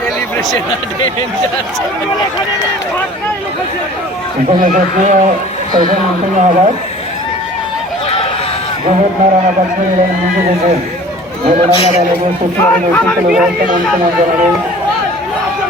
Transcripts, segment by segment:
Celebration ada yang আবার বহুত নারায়ণ আবাদ পরিবার নিজে বলবেন জেলারাঙ্গা বালকের সচিবের নেতৃত্বে ব্যবস্থা মন্ত্রণালয় জানাবেন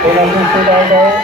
ওনাদের সেবায় দেয়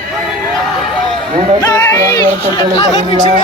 ইউনাইটেড তিরঙ্গার পদ্মলে কামিলা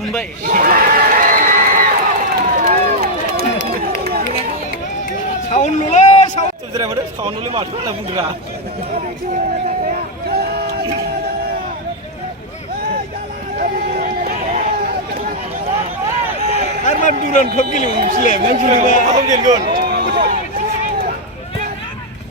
Mumbai. Sound dulu, sound. Tuh jadi apa? Sound dulu masuk lah bunda. Arman duran kau gila Muslim, yang curi apa yang gon?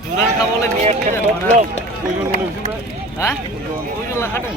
Duran kau boleh biar kita mana? Hah? Ujung lah ada.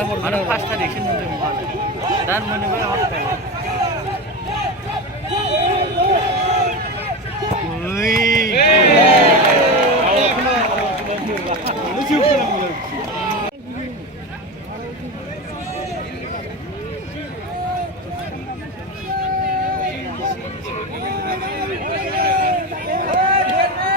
Ada pasta di sini untuk mana? Dan mana yang hotel?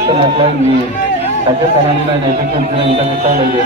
Selamat pagi. Saya Tanamila dari Kementerian Internasional lagi.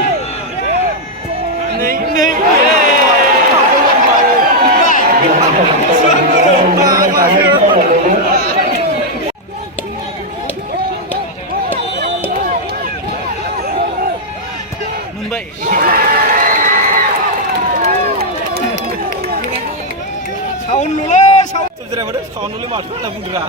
Mumbai. Sound dulu, sound. Tuh jadi apa? Sound dulu masuk lah bunda.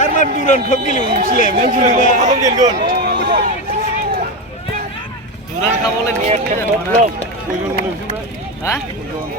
Arman duran kau gila Muslim, yang curi apa yang gon? Duran kau boleh biar kita mana? Hah?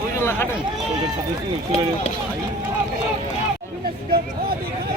Ujung lah ada.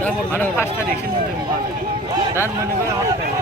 Ada pasta di sini untuk mana? Dan mana yang hotel?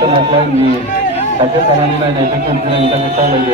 Selamat pagi. Saya Tanamila dari Kementerian Internasional lagi.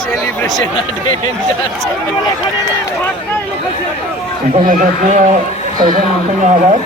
Celebration उपनेतृत्व चौधरी मंत्री आवाज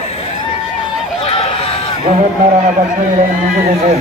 बहुत नारायण बच्चन मंजूर होंगे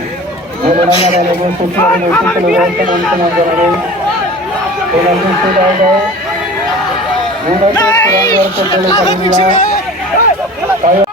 बोलना वाले को सूची और नेतृत्व व्यवस्था मंत्री मंजूर पुनर्जी सुधार गए यूनाइटेड तिरंगा football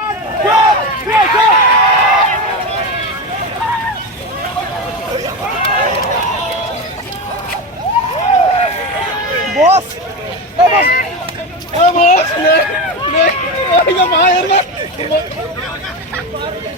Boss! Boss! Olha a Maia, né?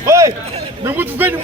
Oi! Meu muito bem, não